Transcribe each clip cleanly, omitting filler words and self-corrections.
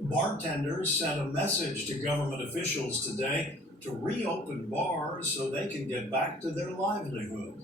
Bartenders sent a message to government officials today to reopen bars so they can get back to their livelihood.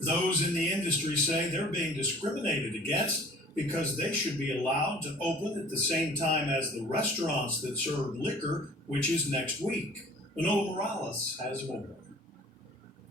Those in the industry say they're being discriminated against because they should be allowed to open at the same time as the restaurants that serve liquor, which is next week. Manolo Morales has more.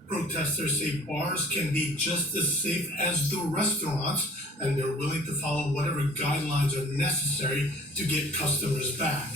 Protesters say bars can be just as safe as the restaurants, and they're willing to follow whatever guidelines are necessary to get customers back.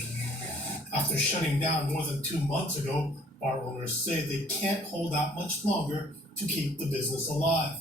After shutting down more than 2 months ago, bar owners say they can't hold out much longer to keep the business alive.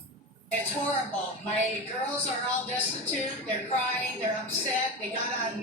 It's horrible. My girls are all destitute. They're crying. They're upset. They got on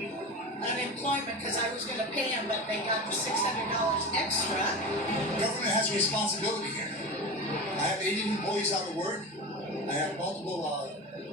unemployment because I was going to pay them, but they got the $600 extra. The government has a responsibility here. I have 80 employees out of work. I have multiple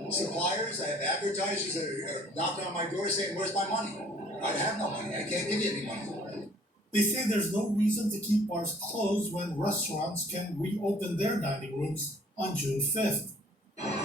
suppliers. I have advertisers that are knocking on my door saying, "Where's my money?" I have no money. I can't give you any money. They say there's no reason to keep bars closed when restaurants can reopen their dining rooms on June 5th.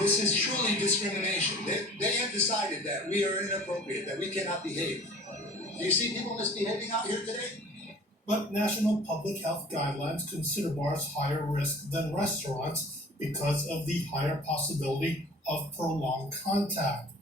This is truly discrimination. They have decided that we are inappropriate, that we cannot behave. Do you see people misbehaving out here today? But national public health guidelines consider bars higher risk than restaurants because of the higher possibility of prolonged contact.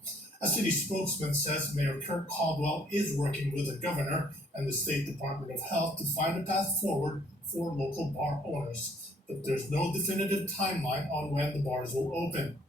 A city spokesman says Mayor Kirk Caldwell is working with the governor and the State Department of Health to find a path forward for local bar owners. But there's no definitive timeline on when the bars will open.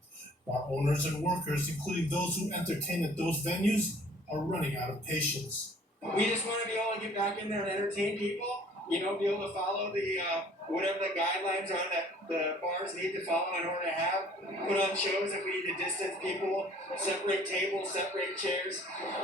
Bar owners and workers, including those who entertain at those venues, are running out of patience. We just want to be able to get back in there and entertain people, be able to follow the whatever the guidelines are that the bars need to follow in order to put on shows if we need to distance people, separate tables, separate chairs.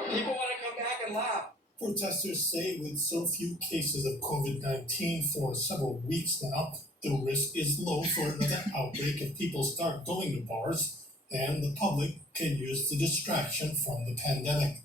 People want to come back and laugh. Protesters say with so few cases of COVID-19 for several weeks now, the risk is low for another outbreak if people start going to bars, and the public can use the distraction from the pandemic.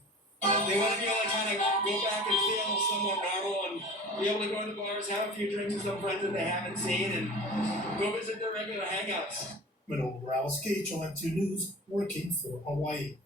They want to be able to kind of go back and feel somewhat normal and be able to go to the bars, have a few drinks with some friends that they haven't seen, and go visit their regular hangouts. Manolo Morales, KHON2 News, working for Hawaii.